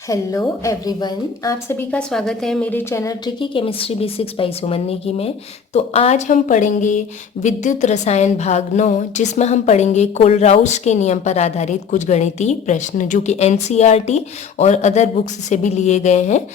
Hello everyone, आप सभी का स्वागत है मेरे channel tricky chemistry basics by Suman Negi में। तो आज हम पढ़ेंगे विद्युत रसायन भाग 9, जिसमें हम पढ़ेंगे कोलराउस के नियम पर आधारित कुछ गणितीय प्रश्न जो कि एनसीईआरटी और अदर बुक्स से भी लिए गए हैं।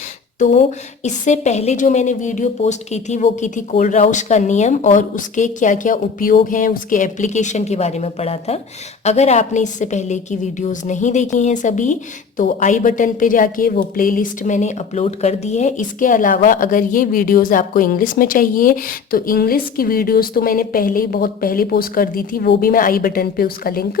तो इससे पहले जो मैंने वीडियो पोस्ट की थी वो की थी कोलराउस का नियम और उसके क्या क्या उपयोग हैं, उसके एप्लीकेशन के बारे में पढ़ा था। अगर आपने इससे पहले की वीडियोस नहीं देखी हैं सभी, तो आई बटन पे जाके वो प्लेलिस्ट मैंने अपलोड कर दी है। इसके अलावा अगर ये वीडियोस आपको इंग्लिश में चाहिए तो इंग्लिश की वीडियोस तो मैंने पहले ही बहुत पहले पोस्ट कर दी थी, वो भी मैं आई बटन पे उसका लिंक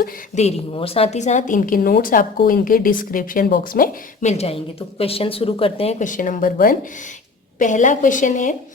दे रही हूँ और साथ ही साथ इनके नोट्स आपको इनके डिस्क्रिप्शन बॉक्स में मिल जाएंगे। तो क्वेश्चन शुरू करते हैं। क्वेश्चन नंबर 1, पहला क्वेश्चन है,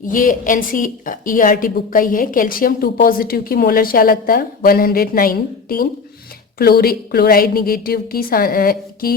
ये एनसीईआरटी बुक का ही है। कैल्शियम 2 पॉजिटिव की मोलर चालकता 119, क्लोराइड निगेटिव की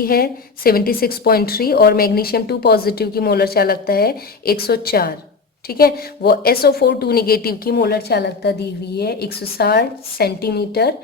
है 76.3 और मैग्नीशियम 2 पॉजिटिव की मोलर चालकता है 104। ठीक है, वो SO4 2 निगेटिव की मोलर चालकता दी हुई है 160 सेंटीमीटर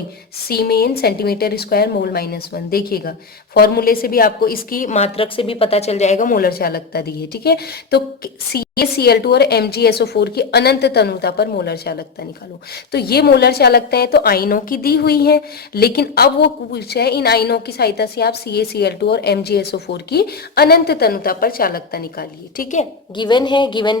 सीमेन सेंटीमीटर स्क्वायर मोल -1। देखिएगा फॉर्मूले से भी आपको इसकी मात्रक से भी पता चल जाएगा मोलर चालकता दी है। ठीक है, तो CaCl2 और MgSO4 की अनंत तनुता पर मोलर चालकता निकालो। तो ये मोलर चालकताएं तो आयनों की दी हुई है, लेकिन अब वो पूछा है इन आयनों की सहायता से आप CaCl2 और MgSO4 की अनंत तनुता पर चालकता निकालिए। ठीक है, गिवन है, गिवन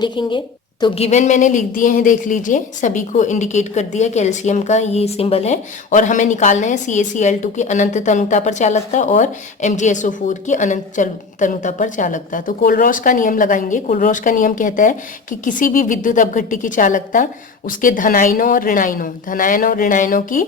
लिखेंगे। तो गिवन मैंने लिख दिए हैं, देख लीजिए, सभी को इंडिकेट कर दिया। कैल्शियम का ये सिंबल है और हमें निकालना है CaCl2 की अनंत तनुता पर चालकता और MgSO4 की अनंत तनुता पर चालकता। तो कोलरॉस का नियम लगाएंगे। कोलरॉस का नियम कहता है कि किसी भी विद्युत अपघट्य की चालकता उसके धनायनों और ऋणायनों की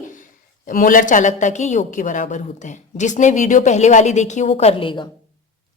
मोलर चालकता के योग के बराबर होता है। जिसने वीडियो पहले वाली देखी है वो कर लेगा।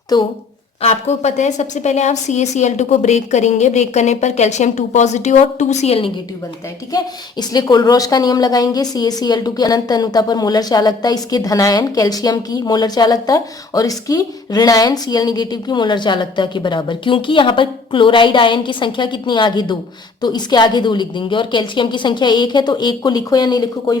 तो आपको पता है सबसे पहले आप CaCl2 को ब्रेक करेंगे। ब्रेक करने पर कैल्शियम 2 पॉजिटिव और 2Cl निगेटिव बनता है। ठीक है, इसलिए कोलरॉस का नियम लगाएंगे। CaCl2 की अनंत तनुता पर मोलर चालकता, इसके धनायन कैल्शियम की मोलर चालकता और इसकी ऋणायन Cl निगेटिव की मोलर चालकता के बराबर। क्योंकि यहाँ पर क्लोराइड आयन की संख्या कितनी आगे 2, तो इसके आगे 2 लिख देंगे और कैल्शियम की संख्या 1 है तो 1 को लिखो या नहीं लिखो कोई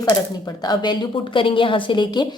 फर्क नहीं पड़ता। अब वैल्यू पुट करेंगे यहाँ से लेके।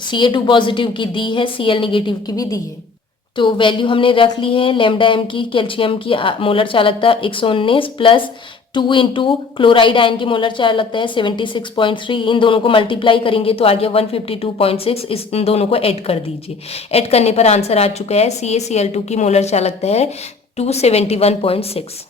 Ca2 पॉजिटिव की दी है, Cl निगेटिव की भी दी है, तो वैल्यू हमने रख ली है। लैम्डा m की कैल्शियम की मोलर चालकता 119 प्लस 2 इंटू क्लोराइड आयन की मोलर चालकता है 76.3। इन दोनों को मल्टीप्लाई करेंगे तो आ गया 152.6। इन दोनों को ऐड कर दीजिए। ऐड करने पर आंसर आ चुका है। CaCl2 की मोलर चालकता है 271.6।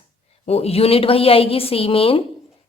वो यूनिट वही आएगी, सीमेन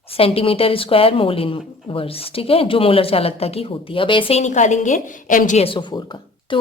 सेंटीमीटर स्क्वायर मोल इनवर्स। ठीक है, जो मोलर चालकता की होती है। अब ऐसे ही निकालेंगे MgSO4 का। तो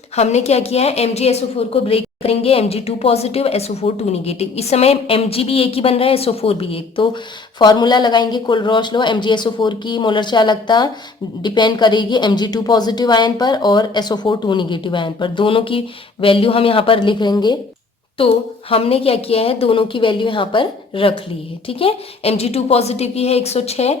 हमने क्या किया है, MgSO4 को ब्रेक करेंगे। Mg2 positive, SO4 2 negative. इस समय Mg भी एक ही बन रहा है, SO4 भी एक। तो फॉर्मूला लगाएंगे कोलरॉस लॉ। MgSO4 की मोलर चालकता डिपेंड करेगी Mg2 पॉजिटिव आयन पर और SO4 2 निगेटिव आयन पर। दोनों की वैल्यू हम यहाँ पर लिखेंगे। तो हमने क्या किया है, दोनों की वैल्यू यहाँ पर रख ली है। ठीक है, Mg2 पॉजिटिव की है 106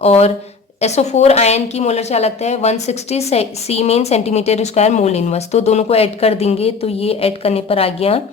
और SO4 आयन की मोलर चालकता है 160 सीमेन सेंटीमीटर स्क्वायर मोल इनवर्स। तो दोनों को ऐड कर देंगे तो ये ऐड करने पर आ गया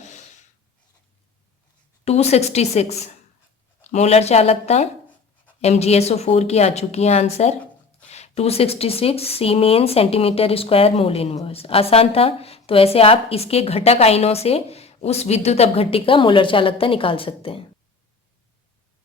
266 मोलर चालकता MgSO4 की आ चुकी है आंसर 266 सीमेन सेंटीमीटर स्क्वायर मोल इनवर्स। आसान था। तो ऐसे आप इसके घटक आयनों से उस विद्युत अपघट्य का मोलर चालकता निकाल सकते हैं।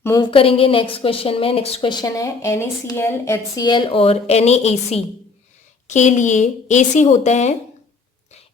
मूव करेंगे नेक्स्ट क्वेश्चन में। नेक्स्ट क्वेश्चन है NaCl, HCl और NaAC के लिए AC होता है।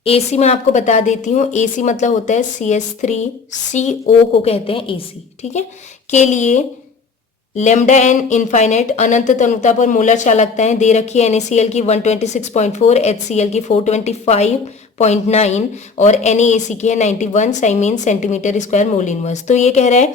AC मैं आपको बता देती हूँ, AC मतलब होता है CH3CO को कहते हैं AC। ठीक है, के लिए लैम्डा n इनफाइनाइट अनंत तनुता पर मोलर चालकताएं दे रखी है। NaCl की 126.4, HCl की 425.9 और NaAC की है 91 साइमेन सेंटीमीटर स्क्वायर मोल इनवर्स। तो ये कह रहा है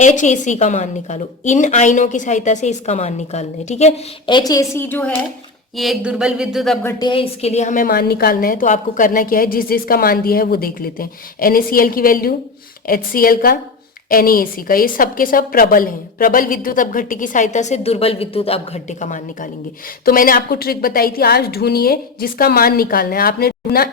HAC का मान निकालो। इन आयनों की सहायता से इसका मान निकालना है। ठीक है, HAC जो है ये एक दुर्बल विद्युत अपघट्य है, इसके लिए हमें मान निकालना है। तो आपको करना क्या है, जिस जिसका मान दिया है वो देख लेते हैं। NaCl की वैल्यू, HCl का NaAC का, ये सब के सब प्रबल हैं। प्रबल विद्युत अपघट्य की सहायता से दुर्बल विद्युत अपघट्य का मान निकालेंगे। तो मैंने आपको ट्रिक बताई थी, आज ढूंढिए जिसका मान निकालना है। आपने ढूंढना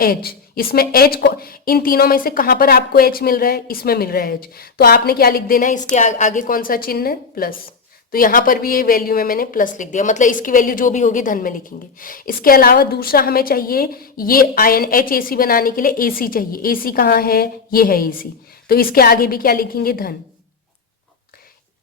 H, इसमें H को, इन तीनों में से कहां पर आपको H मिल रहा है? इसमें मिल रहा है H। तो आपने क्या लिख देना है, इसके आगे कौन सा चिन्ह है? प्लस। तो यहां पर भी ये वैल्यू में मैंने प्लस लिख दिया, मतलब इसकी वैल्यू जो भी होगी धन में लिखेंगे। इसके अलावा दूसरा हमें चाहिए, ये आयन HAC बनाने के लिए AC चाहिए। AC कहाँ है? ये है AC। तो इसके आगे भी क्या लिखेंगे? धन।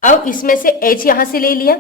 अब इसमें से H यहां से ले लिया,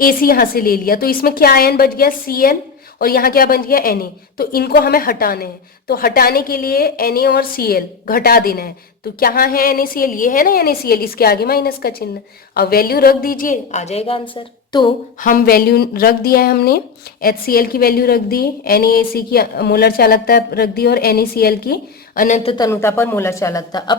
AC यहां से ले लिया, तो इसमें क्या आयन बच गया? Cl, और यहाँ क्या बन गया? Na। तो इनको हमें हटाने हैं, तो हटाने के लिए Na और Cl घटा देना है। तो क्या है NaCl? ये है ना NaCl, इसके आगे माइनस का चिन्ह। अब वैल्यू रख दीजिए, आ जाएगा आंसर। तो हम वैल्यू रख दिया है हमने, HCl की वैल्यू रख दी, NaAC की मोलर चालकता रख दी, और NaCl की अनंत तनुता पर मोलर चालकता। अब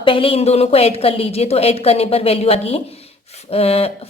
पहले इन दोनों को ऐड कर लीजिए, तो ऐड करने पर वैल्यू आ गई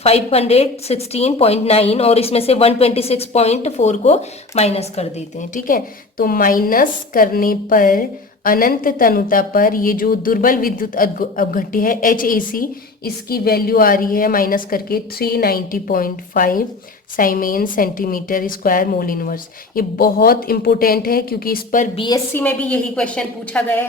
516.9, और इसमें से 126.4 को माइनस कर देते हैं। ठीक है, तो माइनस करने पर अनंत तनुता पर ये जो दुर्बल विद्युत अपघट्य है HAC, इसकी वैल्यू आ रही है माइनस करके 390.5 साइमेन सेंटीमीटर स्क्वायर मोल इनवर्स। ये बहुत इंपॉर्टेंट है, क्योंकि इस पर BSc में भी यही क्वेश्चन पूछा गया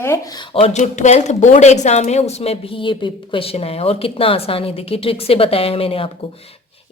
है, और जो 12th बोर्ड एग्जाम है उसमें भी ये क्वेश्चन आया। और कितना आसान है, देखिए ट्रिक से बताया है मैंने आपको।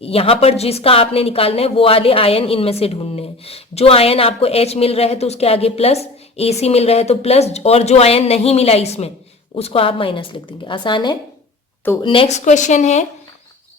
यहाँ पर जिसका आपने निकालना है वो वाले आयन इनमें से ढूंढने हैं। जो आयन आपको H मिल रहा है तो उसके आगे प्लस, AC मिल रहा है तो प्लस, और जो आयन नहीं मिला इसमें उसको आप माइनस लिख देंगे। आसान है। तो नेक्स्ट क्वेश्चन है,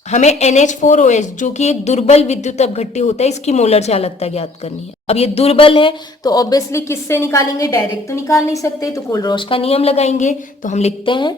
हमें NH4OH जो कि एक दुर्बल विद्युत अपघट्य होता है, इसकी मोलर चालकता ज्ञात करनी है। अब ये दुर्बल है तो ऑब्वियसली किससे निकालेंगे? डायरेक्ट तो निकाल नहीं सकते, तो कोलरॉश का नियम लगाएंगे। तो हम लिखते हैं,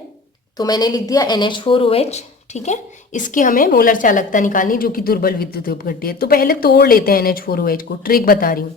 तो मैंने लिख दिया NH4OH। ठीक है, इसकी हमें मोलर चालकता निकालनी जो कि दुर्बल विद्युत अपघट्य है। तो पहले तोड़ लेते हैं NH4OH को, ट्रिक बता रही हूँ।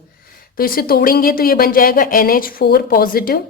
तो इसे तोड़ेंगे तो ये बन जाएगा NH4 पॉजिटिव,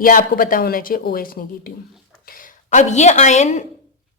या आपको पता होना चाहिए OH नेगेटिव। अब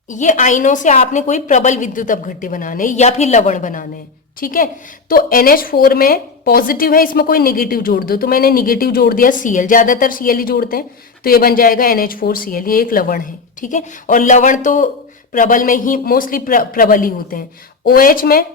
ये आयनों से आपने कोई प्रबल विद्युत अपघट्य बनाने या फिर लवण बनाने हैं। ठीक है, तो NH4 में पॉजिटिव है, इसमें कोई नेगेटिव जोड़ दो, तो मैंने नेगेटिव जोड़ दिया Cl, ज्यादातर Cl ही जोड़ते हैं, तो ये बन जाएगा NH4Cl। ये एक लवण है। ठीक है, और लवण तो प्रबल में ही मोस्टली प्रबल ही होते हैं। OH में,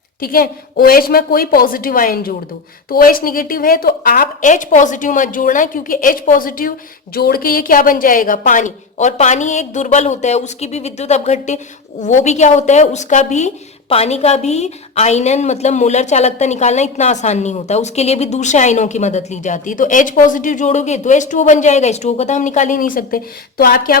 ठीक है, OH में कोई पॉजिटिव आयन जोड़ दो, तो OH निगेटिव है तो आप H पॉजिटिव मत जोड़ना, क्योंकि H पॉजिटिव जोड़ के ये क्या बन जाएगा? पानी। और पानी एक दुर्बल होता है, उसकी भी विद्युत अपघट्य, वो भी क्या होता है, उसका भी, पानी का भी आयनन मतलब मोलर चालकता निकालना इतना आसान नहीं होता, उसके लिए भी दूसरे आयनों की मदद ली जाती है। तो H पॉजिटिव जोड़ोगे तो H2O बन जाएगा, H2O को तो हम निकाल ही नहीं सकते, तो आप क्या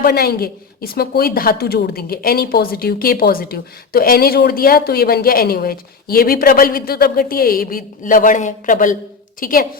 बनाएंगे? इसमें कोई धातु जोड़ देंगे, Ne पॉजिटिव, K पॉजिटिव, तो Na जोड़ दिया तो ये बन गया NaOH। ये भी प्रबल विद्युत अपघट्य है, ये भी लवण है प्रबल। ठीक है,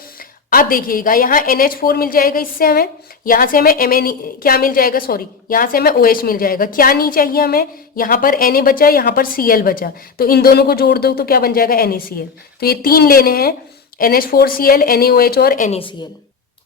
अब देखिएगा यहाँ NH4 मिल जाएगा, इससे हमें, यहाँ से हमें Ma क्या मिल जाएगा, सॉरी, यहाँ से हमें OH मिल जाएगा। क्या नहीं चाहिए हमें? यहाँ पर Na बचा, यहाँ पर Cl बचा, तो इन दोनों को जोड़ दो तो क्या बन जाएगा? NaCl। तो ये तीन लेने हैं, NH4Cl, NaOH और NaCl।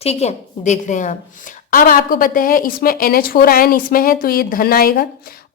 ठीक है, देख रहे हैं आप। अब आपको पता है इसमें NH4 आयन इसमें है तो ये धन आएगा,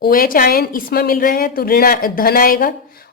OH आयन इसमें मिल रहे हैं तो ऋण धन आएगा,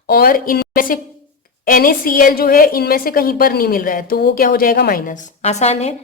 और इनमें से NaCl जो है इनमें से कहीं पर नहीं मिल रहा है तो वो क्या हो जाएगा? माइनस। आसान है,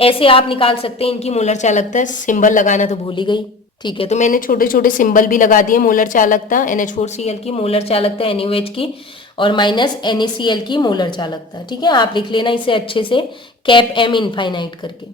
ऐसे आप निकाल सकते हैं इनकी मोलर चालकता। सिंबल लगाना तो भूल ही गई। ठीक है, तो मैंने छोटे छोटे सिंबल भी लगा दिए। मोलर चालकता NH4Cl की, मोलर चालकता NaOH की, और माइनस NaCl की मोलर चालकता। ठीक है, आप लिख लेना इसे अच्छे से, कैप M इनफाइनाइट करके।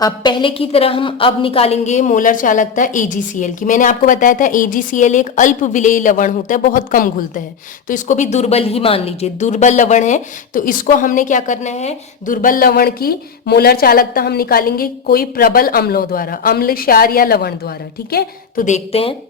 अब पहले की तरह हम अब निकालेंगे मोलर चालकता AgCl की। मैंने आपको बताया था AgCl एक अल्प विलेयी लवण होता है, बहुत कम घुलता है, तो इसको भी दुर्बल ही मान लीजिए, दुर्बल लवण है। तो इसको हमने क्या करना है? दुर्बल लवण की मोलर चालकता हम निकालेंगे कोई प्रबल अम्लों द्वारा, अम्ल, क्षार या लवण द्वारा। ठीक है, तो देखते हैं।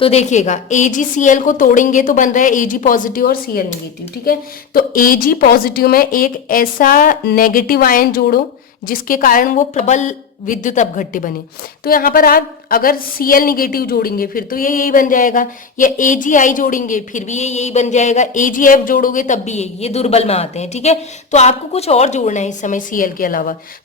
तो देखिएगा AgCl को तोड़ेंगे तो बन रहा है Ag पॉजिटिव और Cl नेगेटिव। ठीक है, तो Ag पॉजिटिव में एक ऐसा नेगेटिव आयन जोड़ो जिसके कारण वो प्रबल विद्युत अपघट्य बने। तो यहाँ पर आप अगर Cl निगेटिव जोड़ेंगे फिर तो ये यही बन जाएगा, या AgI जोड़ेंगे फिर भी ये यही बन जाएगा, AgF जोड़ोगे तब भी यही, ये दुर्बल में आते हैं। ठीक है, तो आपको कुछ और जोड़ना है इस समय Cl के अलावा,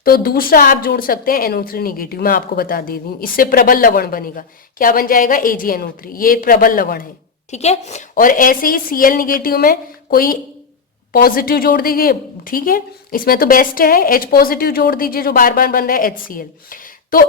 तो दूसरा आप जोड़ सकते हैं NO3 निगेटिव। मैं आपको बता दे रही हूँ, इससे प्रबल लवण बनेगा। क्या बन जाएगा? AgNO3, ये एक प्रबल लवण है। ठीक है, और ऐसे ही Cl निगेटिव में कोई पॉजिटिव जोड़ दीजिए। ठीक है, इसमें तो बेस्ट है H पॉजिटिव जोड़ दीजिए जो बार बार बन रहा है HCl। तो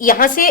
यहां से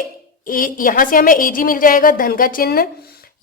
यहां से हमें Ag मिल जाएगा धन का चिन्ह,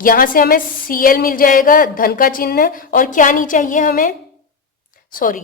यहां से हमें Cl मिल जाएगा धन का चिन्ह, और क्या नहीं चाहिए हमें, सॉरी,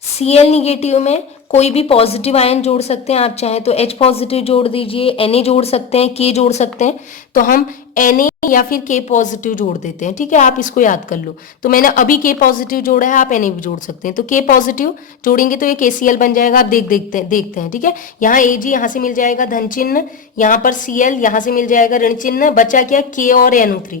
Cl निगेटिव में कोई भी पॉजिटिव आयन जोड़ सकते हैं, आप चाहें तो H पॉजिटिव जोड़ दीजिए, Na जोड़ सकते हैं, K जोड़ सकते हैं, तो हम Na या फिर K पॉजिटिव जोड़ देते हैं, ठीक है, आप इसको याद कर लो। तो मैंने अभी K पॉजिटिव जोड़ा है, आप Na भी जोड़ सकते हैं, तो K पॉजिटिव जोड़ेंगे तो ये KCl बन जाएगा। आप देखते हैं, ठीक है। यहाँ Ag यहाँ से मिल जाएगा धन चिन्ह, यहाँ पर Cl यहाँ से मिल जाएगा ऋण चिन्ह, बचा क्या, K और NO3।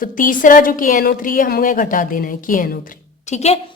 तो तीसरा जो KNO3 है हमें घटा देना है, KNO3, ठीक है।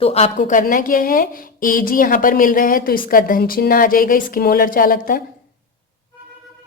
तो आपको करना क्या है, Ag यहां पर मिल रहा है तो इसका धन चिन्ह आ जाएगा, इसकी मोलर चालकता,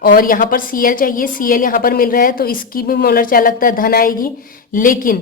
और यहाँ पर Cl चाहिए, Cl यहाँ पर मिल रहा है तो इसकी भी मोलर चालकता धन आएगी। लेकिन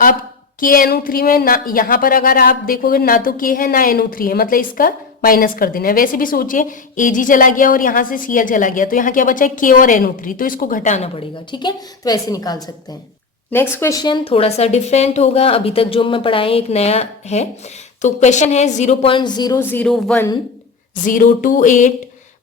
अब KNO3 में ना, यहाँ पर अगर आप देखोगे ना तो K है ना NO3 है, मतलब इसका माइनस कर देना है। वैसे भी सोचिए Ag चला गया और यहाँ से Cl चला गया, तो यहाँ क्या बचा है, K और NO3, तो इसको घटाना पड़ेगा, ठीक है। तो ऐसे निकाल सकते हैं। नेक्स्ट क्वेश्चन थोड़ा सा डिफरेंट होगा, अभी तक जो मैं पढ़ाए एक नया है। तो क्वेश्चन है 0.001028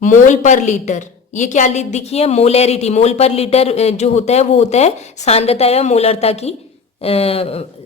मोल पर लीटर। ये क्या दिखी है, मोलैरिटी। मोल पर लीटर जो होता है वो होता है सांद्रता या मोलरता की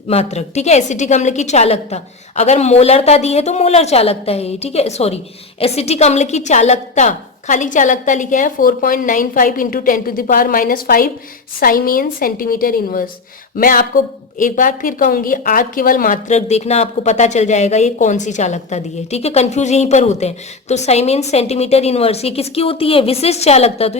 मात्रक, ठीक है। एसिटिक अम्ल की चालकता, अगर मोलरता दी है तो मोलर चालकता है, ठीक है, सॉरी, एसिटिक अम्ल की चालकता, खाली चालकता लिखा है 4.95 इंटू 10⁻⁻5 साइमेन सेंटीमीटर इनवर्स। मैं आपको एक बार फिर कहूंगी, आप केवल मात्रक देखना, आपको पता चल जाएगा ये कौन सी चालकता दी है, ठीक है। कंफ्यूज यहीं पर होते हैं। तो साइमेन सेंटीमीटर इनवर्स ये किसकी होती है, विशिष्ट चालकता, तो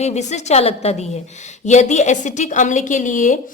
ये विशिष्ट चालकता दी है। यदि एसिटिक अम्ल के लिए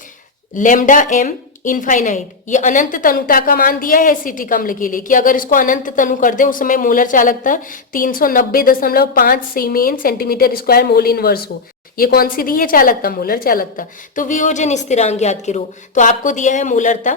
लेमडा एम इनफाइनाइट, ये अनंत तनुता का मान दिया है एसिटिक अम्ल के लिए, कि अगर इसको अनंत तनु कर दे उस समय मोलर चालकता 390.5 सीमेन सेंटीमीटर स्क्वायर मोल इनवर्स हो। ये कौन सी दी है चालकता, मोलर चालकता। तो वियोजन स्थिरांक याद करो, तो आपको दिया है मोलरता,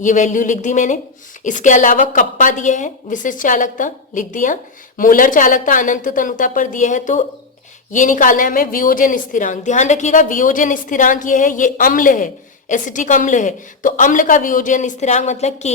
ये वैल्यू लिख दी मैंने। इसके अलावा कप्पा दिया है, विशिष्ट चालकता लिख दिया, मोलर चालकता अनंत तनुता पर दिया है, तो ये निकालना है हमें वियोजन स्थिरांक। ध्यान रखिएगा वियोजन स्थिरांक ये है, ये अम्ल है, एसिटिक अम्ल है, तो अम्ल का वियोजन स्थिरांक मतलब Ka।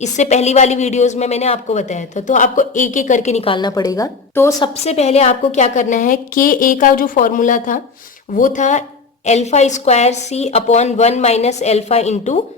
इससे पहली वाली वीडियोस में मैंने आपको बताया था, तो आपको एक एक करके निकालना पड़ेगा। तो सबसे पहले आपको क्या करना है, Ka का जो फॉर्मूला था वो था alpha square C upon 1 minus alpha into,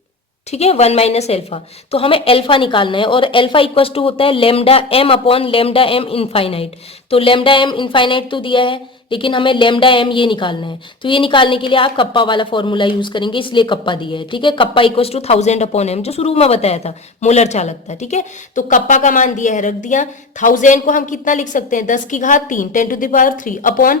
ठीक है, 1 माइनस अल्फा। तो हमें अल्फा निकालना है, और अल्फा इक्वल टू होता है lambda M upon lambda M infinite. तो लेमडा एम इनफाइनाइट तो दिया है, लेकिन हमें लेमडा एम ये निकालना है। तो ये निकालने के लिए आप कप्पा वाला फॉर्मूला यूज करेंगे, इसलिए कप्पा दिया है, ठीक है। Kappa equal to 1000 upon M, जो शुरू में बताया था मोलर चालकता, ठीक है। तो कप्पा का मान दिया है, रख दिया। 1000 को हम कितना लिख सकते हैं, 10 की घात 3 10⁻³ अपॉन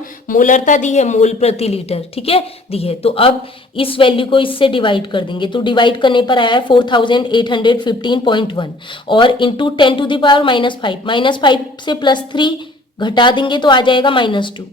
मोलरता दी है मोल प्रति लीटर, ठीक है, दी है। तो अब इस वैल्यू को इससे डिवाइड कर देंगे, तो डिवाइड करने पर आया है 4815.1, और इंटू 10⁻⁻5, -5 से +3 घटा देंगे तो आ जाएगा -2।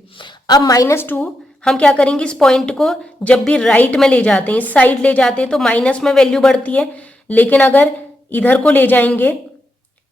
अब -2 हम क्या करेंगे, इस पॉइंट को जब भी राइट में ले जाते हैं, इस साइड ले जाते हैं, तो माइनस में वैल्यू बढ़ती है, लेकिन अगर इधर को ले जाएंगे,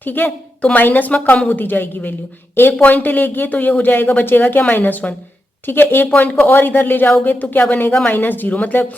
ठीक है, तो माइनस में कम होती जाएगी वैल्यू। एक पॉइंट ले गए तो ये हो जाएगा, बचेगा क्या, -1, ठीक है। एक पॉइंट को और इधर ले जाओगे तो क्या बनेगा, -0, मतलब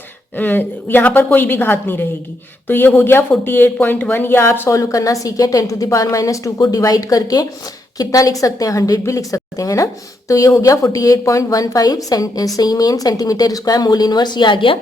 यहाँ पर कोई भी घात नहीं रहेगी। तो ये हो गया 48.1। ये आप सॉल्व करना सीखें, 10⁻⁻2 को डिवाइड करके कितना लिख सकते हैं, 100 भी लिख सकते हैं ना। तो ये हो गया 48.15 सीमेन सेंटीमीटर स्क्वायर मोल इनवर्स, ये आ गया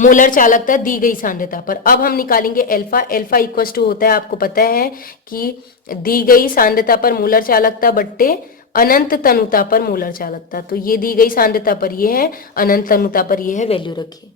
मोलर चालकता दी गई सांद्रता पर। अब हम निकालेंगे अल्फा। अल्फा इक्वल टू होता है, आपको पता है कि दी गई सांद्रता पर मोलर चालकता बट्टे अनंत तनुता पर मोलर चालकता। तो ये दी गई सांद्रता पर ये है, अनंत तनुता पर ये है, वैल्यू रखिए।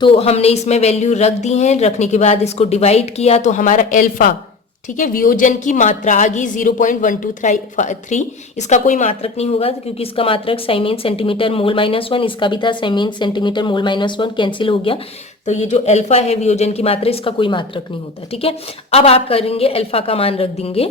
तो हमने इसमें वैल्यू रख दी है, रखने के बाद इसको डिवाइड किया तो हमारा अल्फा, ठीक है, वियोजन की मात्रा आ गई 0.123। इसका कोई मात्रक नहीं होगा क्योंकि इसका मात्रक सीमेन सेंटीमीटर मोल -1, इसका भी था सीमेन सेंटीमीटर मोल -1, कैंसिल हो गया। तो ये जो अल्फा है वियोजन की मात्रा, इसका कोई मात्रक नहीं होता, ठीक है। अब आप करेंगे अल्फा का मान रख देंगे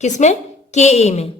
किसमें, Ka में।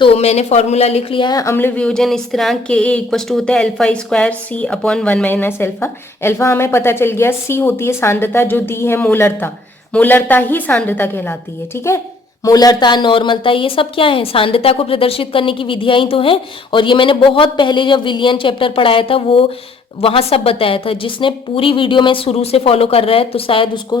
तो मैंने फॉर्मूला लिख लिया है, अम्ल वियोजन स्थिरांक Ka इक्वल टू होता है alpha square C upon 1 minus alpha. Alpha हमें पता चल गया, C होती है सांद्रता, जो दी है मोलरता, मोलरता ही सांद्रता कहलाती है, ठीक है। मोलरता, नॉर्मलता, ये सब क्या है, सांद्रता को प्रदर्शित करने की विधियां ही तो हैं। और ये मैंने बहुत पहले जब विलियन चैप्टर पढ़ाया था वो वहां सब बताया था। जिसने पूरी वीडियो में शुरू से फॉलो कर रहा है तो शायद उसको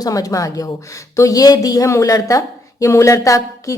समझ में आ गया हो। तो ये दी है मोलरता, ये मोलरता की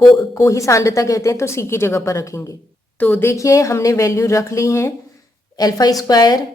को ही सांद्रता कहते हैं, तो C की जगह पर रखेंगे। तो देखिए हमने वैल्यू रख ली है, अल्फा स्क्वायर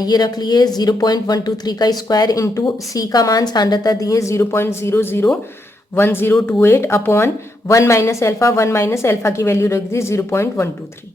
ये रख लिए 0.123 का स्क्वायर इंटू सी का मान सांद्रता दी है 0.001028 upon 1 minus alpha, 1 minus alpha की वैल्यू रख दी 0.123।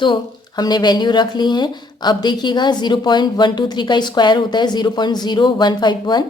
तो हमने वैल्यू रख ली है। अब देखिएगा 0.123 का स्क्वायर होता है 0.0151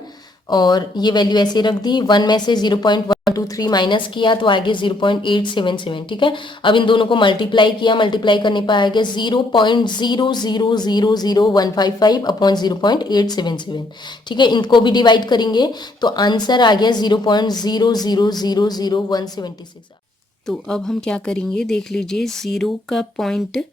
और ये वैल्यू ऐसे रख दी। 1 में से 0.123 माइनस किया तो आगे 0.877। ठीक है, अब इन दोनों को मल्टीप्लाई किया, मल्टीप्लाई करने पर आएगा 0.0000155 अपॉन 0.877। ठीक है, इनको भी डिवाइड करेंगे तो आंसर आ गया 0.0000176। तो अब हम क्या करेंगे देख लीजिए, 0 का पॉइंट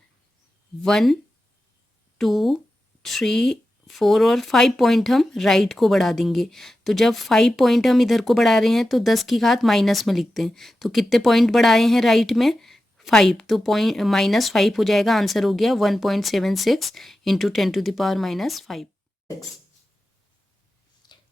1 2 3 4 और 5 पॉइंट हम राइट को बढ़ा देंगे। तो जब 5 पॉइंट हम इधर को बढ़ा रहे हैं तो 10 की घात माइनस में लिखते हैं। तो कितने पॉइंट बढ़ाए हैं राइट में? 5, तो पॉइंट -5 हो जाएगा। आंसर हो गया 1.76 इंटू 10⁻⁻5।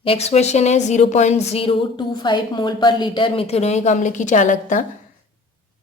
नेक्स्ट क्वेश्चन है 0.025 मोल पर लीटर मिथेनोइक अम्ल की चालकता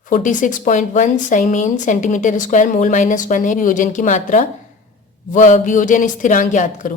46.1 साइमेन सेंटीमीटर स्क्वायर मोल -1 है। वियोजन की मात्रा व वियोजन स्थिरांक ज्ञात करो।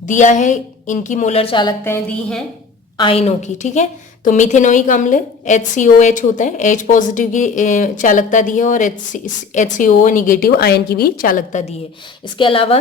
दिया है, इनकी मोलर चालकताएं दी हैं आयनों की। ठीक है, तो मिथेनोइक अम्ल HCOH होता है, H पॉजिटिव की चालकता दी है और HCO नेगेटिव आयन की भी चालकता दी है। इसके अलावा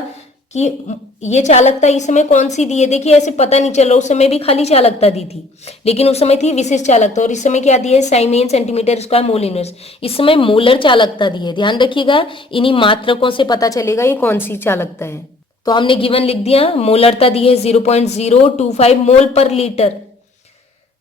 कि ये चालकता इस समय कौन सी दी है, देखिए ऐसे पता नहीं चल रहा, उस समय भी खाली चालकता दी थी लेकिन उस समय थी विशिष्ट चालकता, और इस समय क्या दी है? साइमेन सेंटीमीटर स्क्वायर मोल इनवर्स। इस समय मोलर चालकता दी है। ध्यान रखिएगा, इन्हीं मात्रकों से पता चलेगा ये कौन सी चालकता है। तो हमने गिवन लिख दिया, मोलरता दी है 0.025 मोल पर लीटर।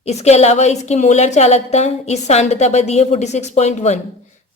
इसके अलावा इसकी मोलर चालकता इस सांद्रता पर दी है 46.1।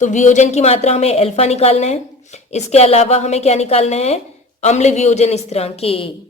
तो वियोजन की मात्रा हमें अल्फा निकालना है। इसके अलावा हमें क्या निकालना है? अम्ल वियोजन स्थिरांक के।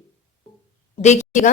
देखिएगा,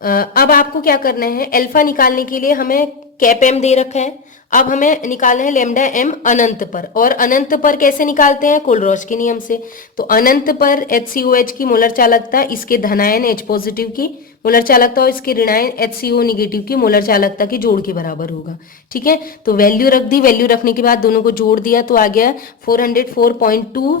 अब आपको क्या करना है, अल्फा निकालने के लिए हमें कैप एम दे रखा है। अब हमें निकालना है लेमडा एम अनंत पर, और अनंत पर कैसे निकालते हैं? कोलरॉच के नियम से। तो अनंत पर HCOH की मोलर चालकता, इसके धनायन H पॉजिटिव की मोलर चालकता और इसके ऋणायन HCO नेगेटिव की मोलर चालकता के जोड़ के बराबर होगा। ठीक है, तो वैल्यू रख दी, वैल्यू रखने के बाद दोनों को जोड़ दिया तो आ गया 404.2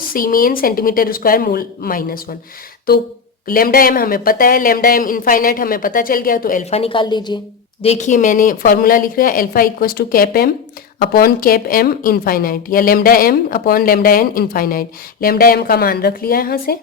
सीमेन सेंटीमीटर स्क्वायर मोल -1। तो लेमडा एम हमें पता है, लेमडा एम इनफाइनाइट हमें पता चल गया, तो अल्फा निकाल लीजिए। देखिए मैंने फॉर्मूला लिख रहा है, alpha equals to cap M upon cap M infinite, या lambda M upon lambda N infinite. Lambda M का मान रख लिया यहाँ से,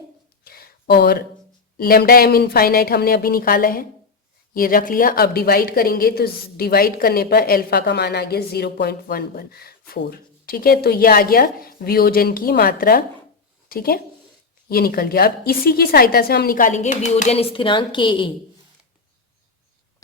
और लेमडा एम इनफाइनाइट हमने अभी निकाला है, ये रख लिया। अब डिवाइड करेंगे तो डिवाइड करने पर अल्फा का मान आ गया 0.114। ठीक है, तो ये आ गया वियोजन की मात्रा। ठीक है, ये निकल गया। अब इसी की सहायता से हम निकालेंगे वियोजन स्थिरांक Ka।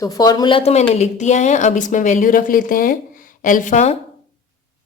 तो फॉर्मूला तो मैंने लिख दिया है, अब इसमें वैल्यू रख लेते हैं अल्फा।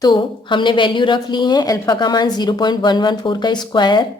तो हमने वैल्यू रख ली है, अल्फा का मान 0.114 का स्क्वायर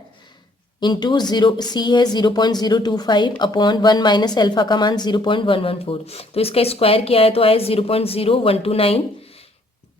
इंटू 0 सी है 0.025 अपॉन 1 माइनस अल्फा का मान 0.114। तो इसका स्क्वायर किया है तो आया 0.0129।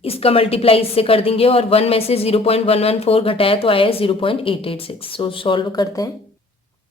इसका मल्टीप्लाई इससे कर देंगे और 1 में से 0.114 घटाया तो आया 0.886। सो सॉल्व करते हैं।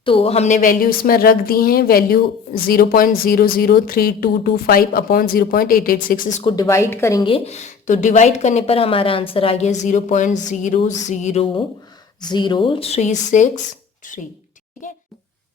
तो हमने वैल्यू इसमें रख दी है, वैल्यू 0.00325 अपॉन 0.886। इसको डिवाइड करेंगे तो डिवाइड करने पर हमारा आंसर आ गया 0.000363। ठीक है,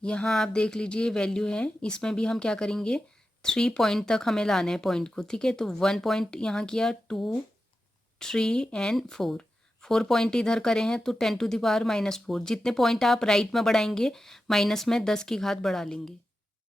यहाँ आप देख लीजिए वैल्यू है, इसमें भी हम क्या करेंगे, 3 पॉइंट तक हमें लाना है पॉइंट को। ठीक है, तो 1 पॉइंट यहाँ किया, 2 3 एंड 4 पॉइंट इधर करें हैं तो 10⁻⁻4। जितने पॉइंट आप राइट में बढ़ाएंगे माइनस में 10 की घात बढ़ा लेंगे।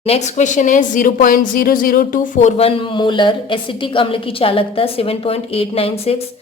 नेक्स्ट क्वेश्चन है 0.00241 मोलर एसिटिक अम्ल की चालकता 7.896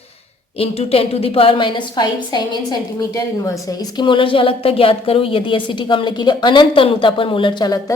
इंटू 10⁻⁻5 साइमेन सेंटीमीटर इनवर्स है। इसकी मोलर चालकता ज्ञात करो यदि एसिटिक अम्ल के लिए अनंत तनुता पर मोलर चालकता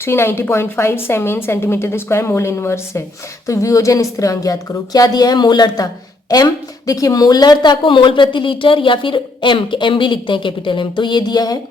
390.5 साइमेन सेंटीमीटर स्क्वायर मोल इनवर्स है। तो वियोजन स्थिरांक ज्ञात करो। क्या दिया है? मोलरता m। देखिए मोलरता को मोल प्रति लीटर या फिर m भी लिखते हैं, कैपिटल M, तो ये दिया है।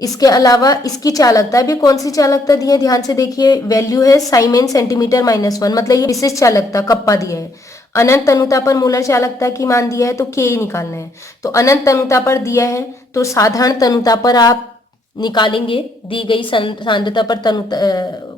इसके अलावा इसकी चालकता भी कौन सी चालकता दी है, ध्यान से देखिए, वैल्यू है साइमेन सेंटीमीटर -1, मतलब ये विशिष्ट चालकता कप्पा दिया है। अनंत तनुता पर मोलर चालकता की मान दिया है तो K निकालना है। तो अनंत तनुता पर दिया है तो साधारण तनुता पर आप निकालेंगे, दी गई सांद्रता पर तनुता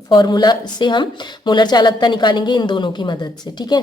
फॉर्मूला से हम मोलर चालकता निकालेंगे इन दोनों की मदद से। ठीक है,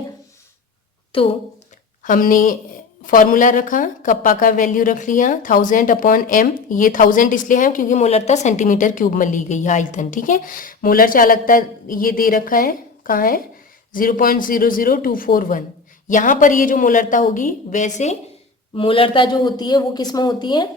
तो हमने फॉर्मूला रखा, कप्पा का वैल्यू रख लिया 1000/m। ये 1000 इसलिए है क्योंकि मोलरता सेंटीमीटर क्यूब में ली गई है आयतन, ठीक है। मोलर चालकता ये दे रखा है, कहाँ है, 0.00241। यहाँ पर ये जो मोलरता होगी, वैसे मोलरता जो होती है वो किस में होती है,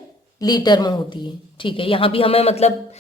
लीटर में होती है, ठीक है। यहाँ भी हमें मतलब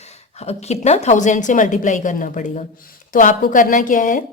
कितना 1000 से मल्टीप्लाई करना पड़ेगा। तो आपको करना क्या है,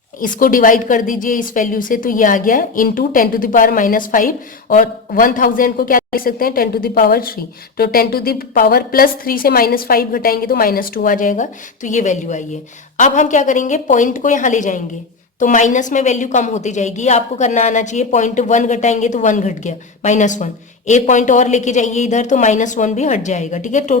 इसको डिवाइड कर दीजिए इस वैल्यू से, तो ये आ गया इंटू 10⁻⁻5, और 1000 को क्या लिख सकते हैं, 10⁻3। तो 10⁻+3 से -5 घटाएंगे तो -2 आ जाएगा। तो ये वैल्यू आई है। अब हम क्या करेंगे, पॉइंट को यहाँ ले जाएंगे तो माइनस में वैल्यू कम होती जाएगी। आपको करना आना चाहिए, 0.1 घटाएंगे तो 1 घट गया, -1। एक पॉइंट और लेके जाइए इधर तो -1 भी हट जाएगा, ठीक है। तो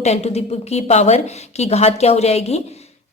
10⁻⁴ की घात क्या हो जाएगी,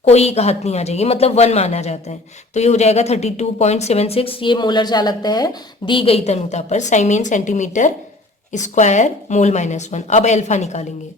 कोई घात नहीं आ जाएगी, मतलब 1 माना जाता है। तो ये हो जाएगा 32.76। ये मोलर चालकता है दी गई तनुता पर साइमेन सेंटीमीटर स्क्वायर मोल -1। अब अल्फा निकालेंगे,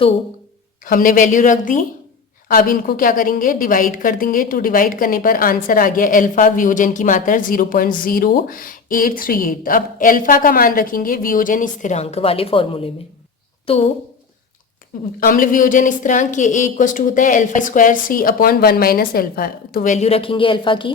तो हमने वैल्यू रख दी। अब इनको क्या करेंगे, डिवाइड कर देंगे। तो डिवाइड करने पर आंसर आ गया अल्फा, वियोजन की मात्रा 0.0838। अब अल्फा का मान रखेंगे वियोजन स्थिरांक वाले फॉर्मूले में। तो अम्ल वियोजन स्थिरांक के ए इक्वल टू होता है α²c/1 - अल्फा। तो वैल्यू रखेंगे अल्फा की।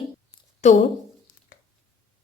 तो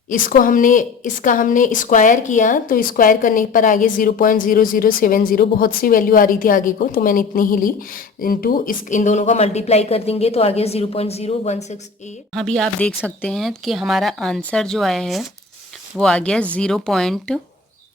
इसका हमने स्क्वायर किया, तो स्क्वायर करने पर आगे 0.0070, बहुत सी वैल्यू आ रही थी आगे को, तो मैंने इतनी ही ली। इनटू इन दोनों का मल्टीप्लाई कर देंगे तो आगे 0.0168। यहाँ भी आप देख सकते हैं कि हमारा आंसर जो आया है वो आ गया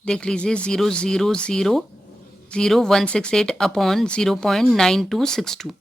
देख लीजिए 0.00168/0.9262,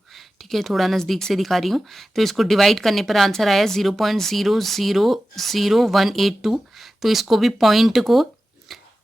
ठीक है। थोड़ा नज़दीक से दिखा रही हूँ। तो इसको डिवाइड करने पर आंसर आया 0.000182। तो इसको भी पॉइंट को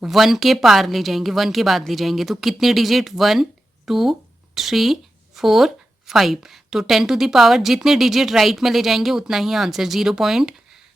1 के पार ले जाएंगे, 1 के बाद ले जाएंगे। तो कितने डिजिट, 1 2 3 4 5। तो 10⁻, जितने डिजिट राइट में ले जाएंगे उतना ही आंसर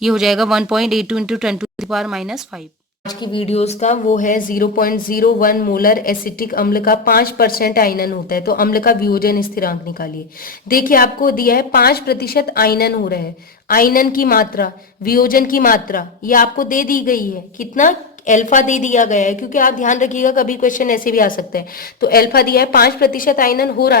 ये हो जाएगा 1.82 × 10⁻⁻5। आज की वीडियोस का वो है 0.01 मोलर एसिटिक अम्ल का 5% आयनन होता है। तो अम्ल का वियोजन स्थिरांक निकालिए। देखिए आपको दिया है 5% आयनन हो रहा है, आयनन की मात्रा, वियोजन की मात्रा ये आपको दे दी गई है। कितना, अल्फा दे दिया गया है, क्योंकि आप ध्यान रखिएगा कभी क्वेश्चन ऐसे भी आ सकता है। तो अल्फा दिया है 5% आयनन हो रहा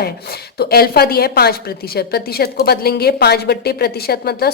है, तो अल्फा दिया है 5%। प्रतिशत को बदलेंगे 5/प्रतिशत मतलब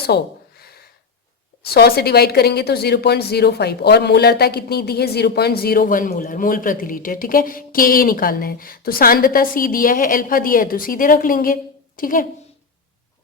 100 से डिवाइड करेंगे तो 0.05, और मोलरता कितनी दी है 0.01 मोलर, मोल प्रति लीटर, ठीक है। के ए निकालना है। तो सांद्रता सी दिया है, अल्फा दिया है, तो सीधे रख लेंगे, ठीक है।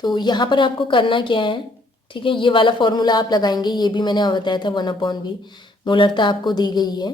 तो यहाँ पर आपको करना क्या है, ठीक है, ये वाला फॉर्मूला आप लगाएंगे। ये भी मैंने बताया था 1/v। मोलरता आपको दी गई है,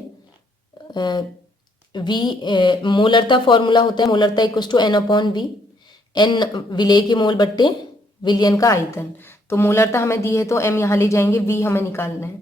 मोलरता फॉर्मूला होता है मोलरता = n/v। n विलेय के मोल बट्टे विलयन का आयतन। तो मोलरता हमें दी है तो m यहाँ ले जाएंगे, v हमें निकालना है।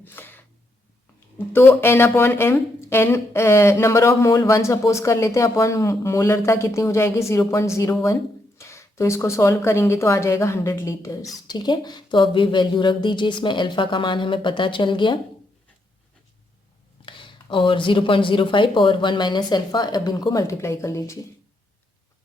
तो n/m, n number of mole 1 suppose कर लेते हैं, अपॉन मोलरता कितनी हो जाएगी 0.01। तो इसको सॉल्व करेंगे तो आ जाएगा 100 लीटर्स, ठीक है। तो अब ये वैल्यू रख दीजिए इसमें। अल्फा का मान हमें पता चल गया, और 0.05 और 1 - अल्फा। अब इनको मल्टीप्लाई कर लीजिए।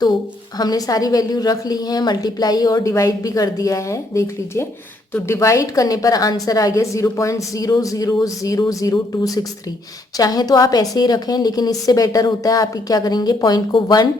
तो हमने सारी वैल्यू रख ली है, मल्टीप्लाई और डिवाइड भी कर दिया है, देख लीजिए। तो डिवाइड करने पर आंसर आ गया 0.000263। चाहे तो आप ऐसे ही रखें, लेकिन इससे बेटर होता है आप क्या करेंगे, पॉइंट को 1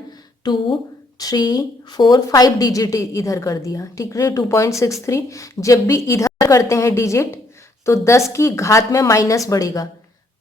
2 3 4 5 डिजिट इधर कर दिया, ठीक है। 2.63 जब भी इधर करते हैं डिजिट तो 10 की घात में माइनस बढ़ेगा,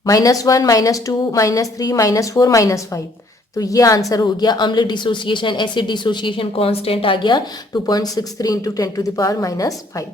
-1 -2 -3 -4 -5। तो ये आंसर हो गया। अम्ल डिसोसिएशन, एसिड डिसोसिएशन कांस्टेंट आ गया 2.63 × 10⁻⁻5।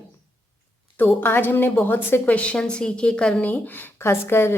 तो आज हमने बहुत से क्वेश्चन सीखे करने, खासकर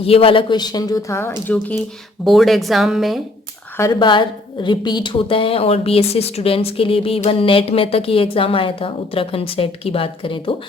ये वाला क्वेश्चन जो था, जो कि बोर्ड एग्जाम में हर बार रिपीट होता है, और बीएससी स्टूडेंट्स के लिए भी, इवन नेट में तक ये एग्ज़ाम आया था, उत्तराखंड सेट की बात करें तो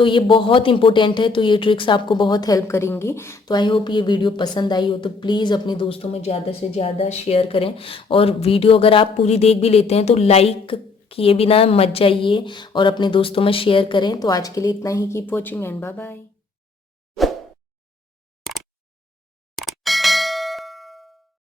ये बहुत इंपॉर्टेंट है। तो ये ट्रिक्स आपको बहुत हेल्प करेंगी। तो आई होप ये वीडियो पसंद आई हो तो प्लीज़ अपने दोस्तों में ज़्यादा से ज़्यादा शेयर करें, और वीडियो अगर आप पूरी देख भी लेते हैं तो लाइक किए बिना मत जाइए और अपने दोस्तों में शेयर करें। तो आज के लिए इतना ही। Keep watching and bye bye.